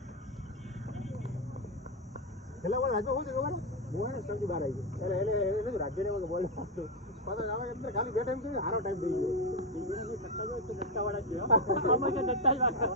પેલા વાલા રાજુ શું ખબર મોહન સૌથી બહાર આવી ગયો એટલે એને રાજ્યને વગર બોલ પાછો આવે અંદર ખાલી બે ટાઈમ કરી સારો ટાઈમ થઈ ગયો દટ્ટાવાળા જ આમાં કે દટ્ટા જ વાગતા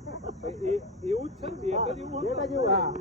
એવું જ છે ને બેટ જ એવું બેટા જેવું હા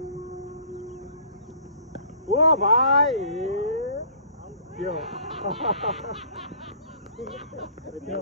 ઓ ભાઈ યો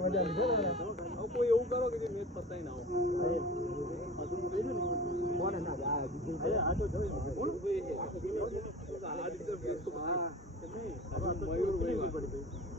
મજા લીધો કોઈ એવું કરો કે જે મેચ પતાઈ ના હોય કોને ના આ જીતી આ તો જોઈ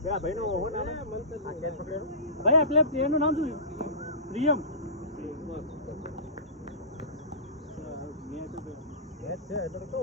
પેલા ભાઈનો હો ના આ કેચ પકડ્યો ભાઈ એટલે પ્લેયરનું નામ શું પ્રિયમ મેચ છે એટલે તો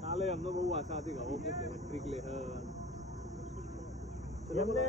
કાલે અમને બહુ આશા હતી કે હવે હેટ્રિક લે એમને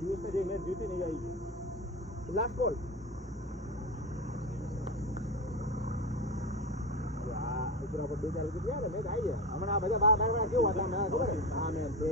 દિવસને જે મેચ જીતી નહીં આવી લાસ્ટ બોલ ઉપરા પર 2-4 વિકેટ ગયા ને મેચ આવી ગયા હમણાં બધા બાર કેવું હતા મને ખબર હા મેં તે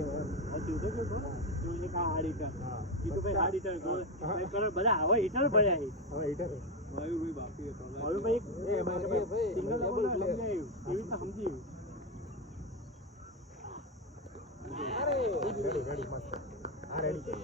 બધા હવે હિટર ભર્યા હવે હિટર મયુરભાઈ બાકી હતો સમજી અરે રેડી મસ્ત આ રેડી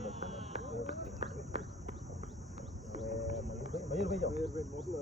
મયુરભાઈ જાઓ મોકલો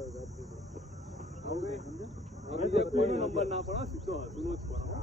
હવે કોઈનો નંબર ના પડે સીધો હસુલો જ પડે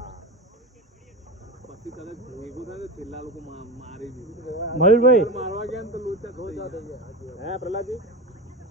પછી કદાચ ભેગું થાય તો છેલ્લા લોકો મારી દીધું મયુરભાઈ મારવા ગયા ને તો લોચા થઈ હે પ્રહલાદજી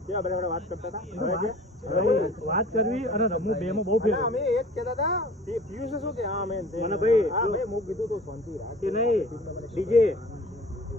કેવા બધા વાત કરતા હતા વાત કરવી અને રમવું બે માં બહુ ફેર અમે એ જ કહેતા હતા કે પિયુષે શું કે હા મેં મને ભાઈ હા મેં મુક કીધું તો શાંતિ રાખ કે નહીં ડીજે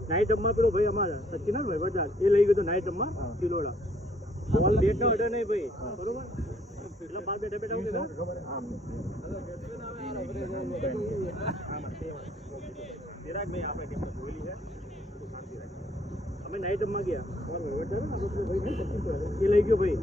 નાઇટ રમવા પેલો ભાઈ અમારા સચિન ભાઈ બધા એ લઈ ગયો તો નાઇટ રમવા કિલોડા બોલ બેટ નો અડે નહીં ભાઈ બરોબર એટલે બાર બેઠા બેઠા હું કીધું ચિરાગ ભાઈ આપણે ટીમને જોયેલી છે અમે નાઇટ રમવા ગયા એ લઈ ગયો ભાઈ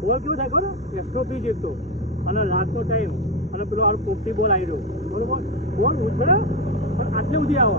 બોલ કેવું થાય ખબર એક્સ્ટ્રો પીચ એક તો અને રાતનો ટાઈમ અને પેલો આ પોપટી બોલ આવી રહ્યો બરોબર બોલ ઉછળે પણ આટલે સુધી આવે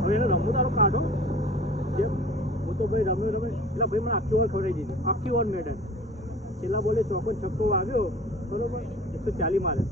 હવે એને રમવું તારો કાઢો જે હું તો ભાઈ રમ્યો એટલે ભાઈ મને આખી ઓવર ખવડાવી દીધી આખી ઓવર મેડલ છેલ્લા બોલે ચોકો છક્કો વાગ્યો બરોબર 140 મારે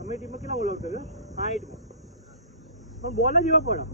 અમે ટીમમાં કેટલા બોલ આઉટ કર્યો 60 પણ બોલ જ એવા પડે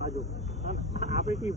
હાજો આપણી ટીમ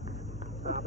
ના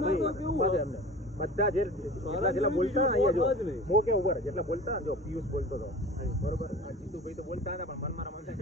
ભાઈ એમને બધા જે જેટલા બોલતા ને અહીંયા જો મો કે ઉપર જેટલા બોલતા ને જો પિયુષ બોલતો હતો બરોબર જીતુભાઈ તો બોલતા હતા પણ મનમાં રમતા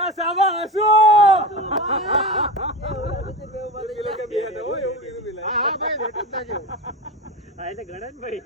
એ સાબા હસુ પેલે કે બે હતા હો એવું કીધું પેલા હા ભાઈ બેઠો જ જેવું હા એટલે ગણે જ ભાઈ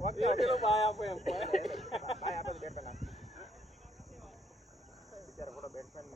વખતે પેલો બાય આપે એમ ભાઈ આપણે બેઠ પેલા બિચારો મોટો બેટ્સમેન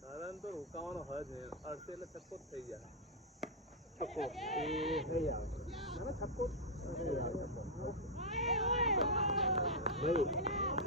સાધારણ તો રોકાવાનો હોય જ નહીં અડસે એટલે છક્કો જ થઈ જાય છક્કો એ થઈ આવે ના છક્કો ભાઈ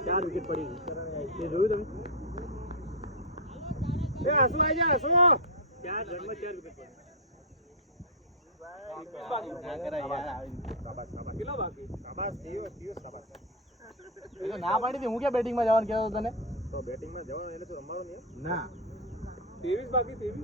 4 વિકેટ પડી ગઈ તે જોયું તમે એ હસુ આવી જા હસુ 4 રનમાં 4 વિકેટ પડી કેટલા બાકી શાબાશ પિયુષ શાબાશ ના પાડી હતી હું ક્યાં બેટિંગ માં જવાનું કહેતો તને તો બેટિંગ માં જવાનું એને તો રમવાનું નહીં ના 23 બાકી 23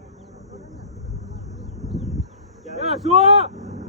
એ શું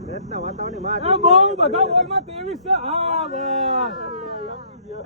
મેચ ના વાતાવરણની માં એ બહુ બધા બોલ માં 23 છે હા બસ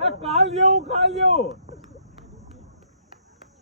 એ કાલ જેવું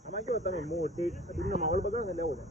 આમાં કેવો તમે મોટી ટીમનો માહોલ બગાડો ને લેવો છે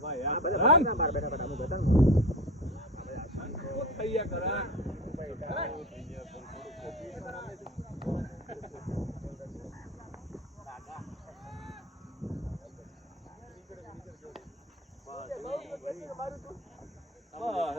ભાઈ આ યાર બધા બહાર બેઠા અમે બેઠા થઈ ગયા કરા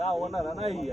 આ ઓનર અનાઈ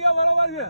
ગયા બરોબર છે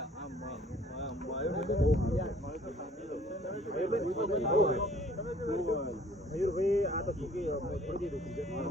મયુરભાઈ આ તો ચૂકી થોડી દીધું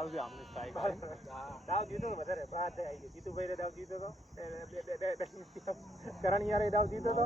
સારું છે આમની સ્ટ્રાઇક દાવ જીતો તો વધારે બાદ આવી ગયો જીતુભાઈ દાવ જીતો તો કરણિયારે દાવ જીતો તો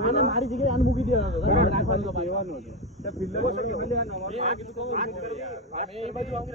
આને મારી જગ્યાએ આને મૂકી દેવાનો હતો. રાખવાનું તો કહેવાનું હતું તે ફિલ્ડર મેં આ કીધું કહું મેં એ બાજુ આવું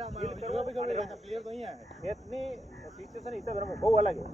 પ્લેયર તો અહીંયા મેચની સિચ્યુએશન હિસાબ રમો બહુ અલગ છે.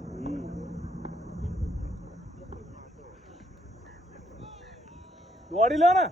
દોડી લો ને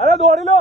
અરે દોડી લો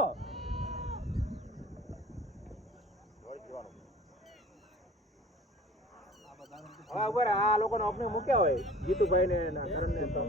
હવે ઉપર આ લોકોને ઓપનિંગ મૂક્યા હોય જીતુભાઈ ને કરણને તો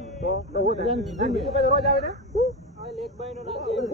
હું થાય? જીતુભાઈ રોજ આવે ને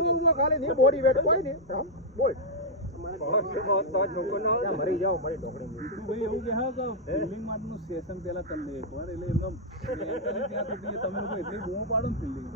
ઊભો ખાલી નહીં બોડી વેટ કોઈ નહીં બોલ મરી જાઓ મારી ઢોકળી ભાઈ એવું કહે કે ફિલ્ડિંગ માટેનું સેશન પહેલા કરી લે એકવાર એટલે એમનો ત્યાં સુધી તમે લોકો એટલી બૂમો પાડો ને ફિલ્ડિંગ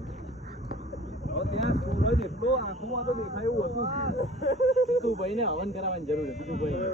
હવે ત્યાં સૂરજ એટલો આંખોમાં તો દેખાય એવું હતું જીતુભાઈને હવન કરાવવાની જરૂર છે. જીતુભાઈને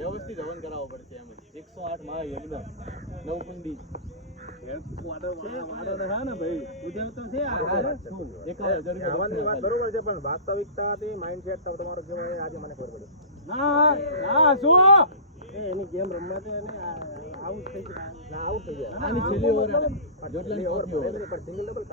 વ્યવસ્થિત હવન કરાવવો પડશે એમ. 108 માં યજ્ઞ નવકુંડી આવવાની વાત બરોબર છે પણ વાસ્તવિકતાથી માઇન્ડસેટ તમારો કેવો છે આજે મને ખબર પડી. એની ગેમ રમવા છે અને આઉટ થઈ ગયા આઉટ થઈ ગયા આની છેલ્લી ઓવર છેલ્લી ઓવર પર સિંગલ ડબલ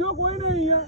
જો કોઈ નહીં અહીંયા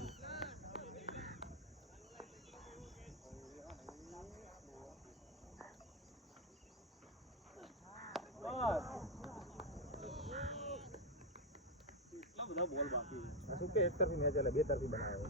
બધા બોલ બાકી શું કે એક તરફી મેચ એટલે બે તરફી બનાવ્યો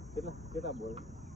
કેટલા બોલ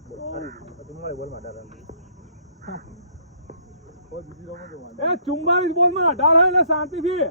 44 બોલમાં 18 રન. એ 44 બોલમાં 18 એટલે શાંતિથી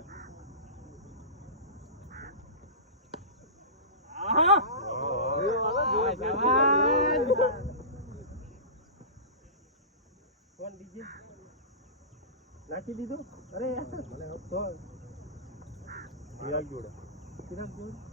આહા કોણ ડીજે નાખી દીધું અરે યાર મને તો વિરાગ જોડે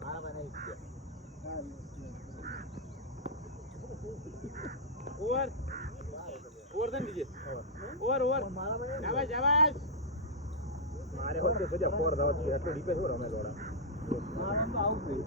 હા બનાવી ઓવર ઓવર દન દીજે ઓવર શાબાશ શાબાશ મારે હોત કે સજા 4 ધાવ છે એટલે ડિફેન્સ હો રમે દોડા મારમ તો આઉટ થઈ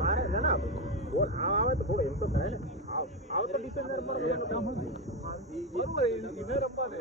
મારે ના બોલ આવે તો થોડો એમ તો થાય ને આવ તો ડિફેન્ડર પર બરોબર ઇને રમવા દે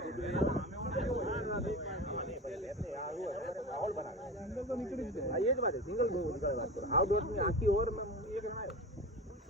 માહોલ બનાવે સિંગલ તો નીકળી જ જાય એ જ વાત છે સિંગલ બહુ નીકળે વાત કરો આવ ડોટ ની આખી ઓવર માં એક રન આવ્યો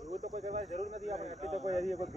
એવું તો કોઈ કરવાની જરૂર નથી આપણે એટલી તો કોઈ હજી કોઈ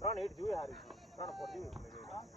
3 હિટ જોઈએ હારી 3 ફોર જોઈએ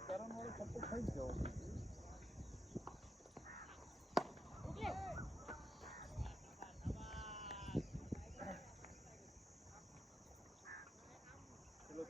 કરણ વાળો છક્કો ખાઈ જ ગયો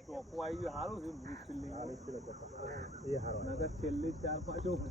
ચોખ્ખો આવી ગયો સારું છે ફિલ્ડિંગ એ હારો નગર છેલ્લી 4-5 ઓવર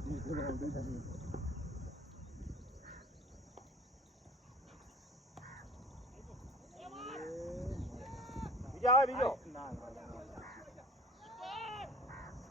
બીજો આવે બીજો ના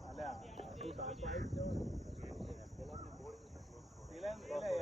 અલ્યા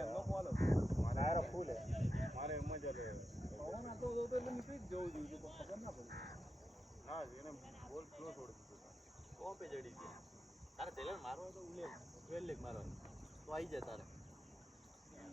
એમનો બોલ મારે ફૂલ હે મારે એમ જ એટલે પવન આતો હતો એટલે નીકળી જ જવું જોઈએ તો ખબર ના પડી ના એને બોલ સ્લો છોડી દીધો કોપે જડી ગયા. તારે જયલાલ મારવો હોય તો ઉલે 12 લેગ મારવાનો તો આવી જાય તારે.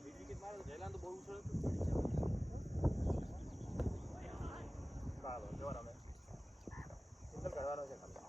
બીજી વિકેટ મારે તો જયલાલ તો બહુ ઉછળે તો પડી જાય. ચાલો જોર હવે સિંગલ કરવાનો છે ખાલી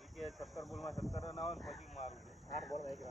વિકેટ 17 બોલમાં 17 રન આવે ને પછી મારું છે 8 બોલમાં 1 રન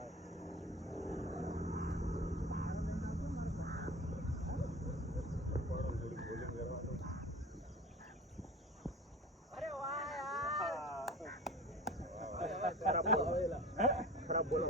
ખરાબ બોલો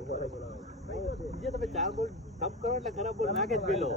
બીજે તમે 4 બોલ ટપ કરો એટલે ખરાબ બોલ નાખે જ પેલો.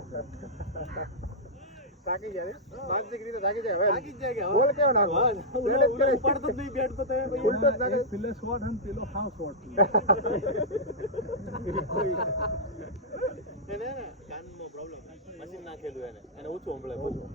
થાકી જાય માનસિક રીતે થાકી જાય હવે થાકી જ જાય કે હવે. બોલ કેવો નાખો ઉપાડતો જ નહીં બેટ તો તમે ભાઈ. ઉલટો જ નાખે પેલે શોર્ટ અને પેલો હાવ શોર્ટ એને ને કાનમાં પ્રોબ્લેમ મશીન નાખેલું એને ઓછું સંભળાય બધું.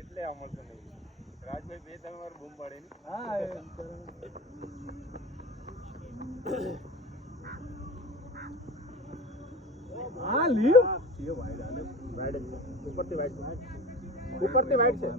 એટલે અમલતો નહીં રાજભાઈ બે ત્રણ વાર બૂમ પાડે ની હા હા લીવ એ વાઈડ આલે વાઇડ ઉપરથી વાઇડ છે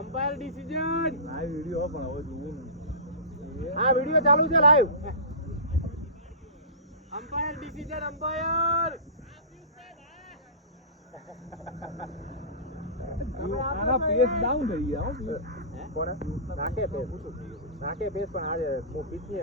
અમ્પાયર ડિસિઝન. લાઈવ વિડિયો પણ હવે જોવું નહીં આ વિડિયો ચાલુ છે લાઈવ અમ્પાયર ડિસિઝન અમ્પાયર. આના પેસ ડાઉન થઈ ગયા હો હે કોને નાખે પેસ પણ આજે હું પીછી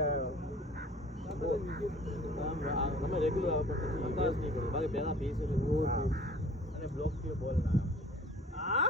તમે રેગ્યુલર આવે પણ અંદાજ નહીં કરો બાકી પહેલા ફેસ અને બ્લોક થી બોલ ના હા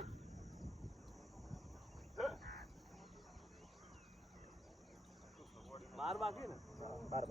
બાર બાકી ને બાર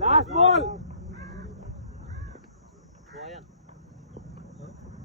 લાસ્ટ બોલ સોયન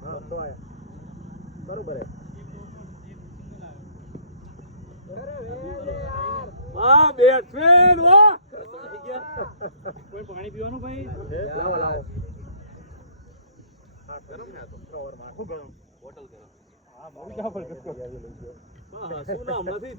હા તો આયા બરોબર હે વાહ બેટ્સમેન વાહ કોઈ પાણી પીવાનું ભાઈ લાવો લાવો ગરમ ને આ તો ખૂબ ગરમ બોટલ ગરમ શું નામ નથી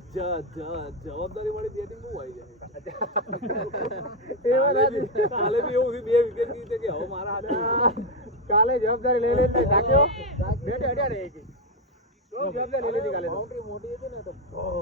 જવાબદારી વાળી બેટિંગ બહુ આવી જાય કાલે બી એવું થયું 2 વિકેટ કીધી કે હવે મારા હાથે કાલે જવાબદારી લઈ લઈને નાખ્યો બેટ અડ્યા રહી ગઈ તો જવાબદારી લઈ લીધી કાલે બાઉન્ડ્રી મોટી હતી ને તો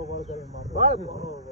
બળ કરીને માર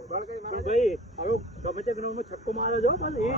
બળ કઈ મારે ભાઈ હવે ગમે તે ગ્રાઉન્ડમાં છક્કો મારે જો બસ એ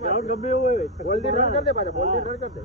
ગ્રાઉન્ડ ગમે એવું હોય બોલથી રન કર દે પાછા બોલથી રન કર દે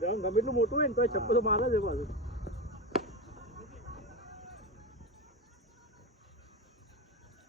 ગ્રાઉન્ડ ગમે એટલું મોટું હોય ને તો છક્કો તો મારે છે પાછું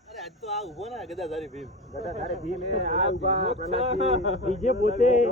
અરે આજ તો આ ઉભો ના ગદાધારી ભીમ ગડા તારે ભીમ હે આ ઉભા પ્રહલાદજી બીજે પોતે એ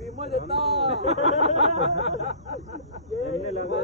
ભીમ જ હતા એમને લાગે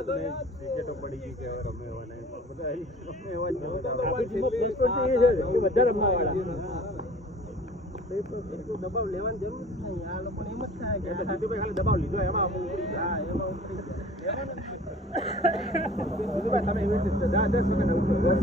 વિકેટો પડી ગઈ કે હવે રમે એવા નહીં બધા રમે એવા જ આપણી ટીમમાં પ્લસ પોઈન્ટ એ છે કે બધા રમવાવાળા દબાવ લેવાની જરૂર નહીં આ લોકો એમ જ થાય કે જીતુભાઈ ખાલી દબાવ લીધો એમાં ઉપડી ગયા એમાં ઉપડી ગયા જીતુભાઈ તમે એવી રીતે 10 સેકન્ડ ઉપર 10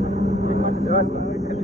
એક વાર 10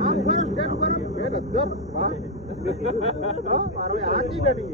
આમ કરો સ્ટેપ કરો બેટ 10 વાહ મારો આખી બેટિંગ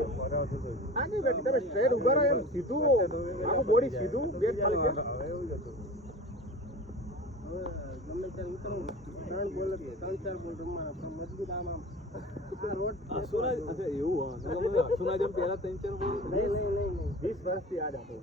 આખી બેટિંગ તમે સ્ટ્રેટ ઉભા રહો એમ સીધું આખું બોડી સીધું બેટ ખાલી હવે એવું જ હતું ગમે ત્યારે ઉતરું 3 બોલ 3-4 બોલ રમવાના પણ મજબૂત આમ સુરાજ અચ્છા એવું હા સુરાજ એમ પહેલા 3-4 બોલ નહીં 20 વર્ષથી યાદ આપો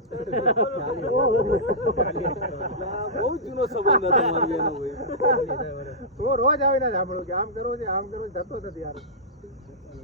બહુ જૂનો સંબંધ હતો મારો બેનો ભાઈ તો રોજ આવીને સાંભળું કે આમ કરો છે થતો નથી યાર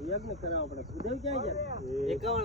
યજ્ઞ કરાવવો પડે ઉદય ક્યાં ગયા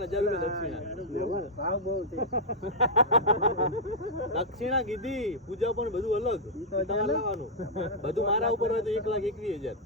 51,000 રૂપિયા ભાવ બહુ છે દક્ષિણા કીધી પૂજા પણ બધું અલગ તમારે લાવવાનું બધું મારા ઉપર હોય તો 1,21,000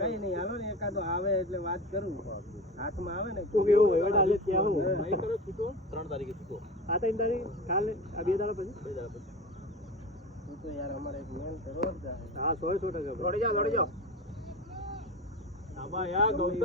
કઈ નહીં હાલો ને એકાદો આવે એટલે વાત કરું હાથમાં આવે ને તો કેવું હોય વડા લે ત્યાં હું નહીં કરો છૂટો 3 તારીખે છૂટો આ 3 તારીખ કાલે આ 2 દાડા પછી 2 દાડા પછી તું તો યાર અમારે એક મેન કરો જ હા 100% દોડી જાઓ આમાં યા ગૌતમ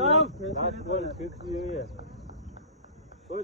લાસ્ટ બોલ ફિક્સ જોઈએ 100%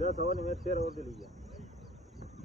10 ઓવરની મેચ 13 ઓવર લઈ ગયા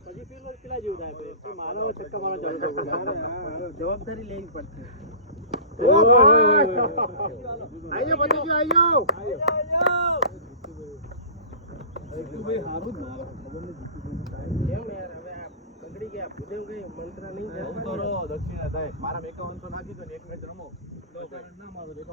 પછી પેલા જેવું થાય ભાઈ તો મારા છક્કા મારા ચાલુ જવાબદારી લેવી પડશે ઓ ભાઈ આયો બચી ગયો આયો ભાઈ હારું જ ખબર નહીં કેમ યાર હવે આ પકડી ગયા ભૂદેવ ગઈ મંત્ર નહીં જાય હું તો રો દક્ષિણા થાય મારા 51 તો નાખી દો ને એક મેચ રમો ના મારો 51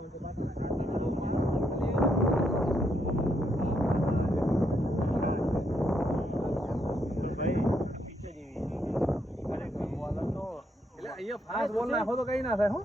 તો એટલે અહીંયા ફાસ્ટ બોલ નાખો તો કઈ ના થાય હો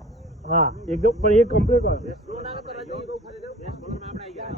હા એકદમ પણ એક કમ્પ્લીટ હોય સ્લો નાખો તો રજી બહુ ફરી જાવ બેસ્ટ બોલર માં આપણે આવી ગયા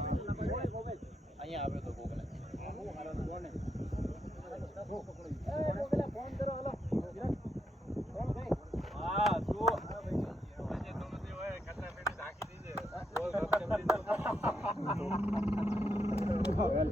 અહીંયા આવ્યો તો કોકને હા તો વેલ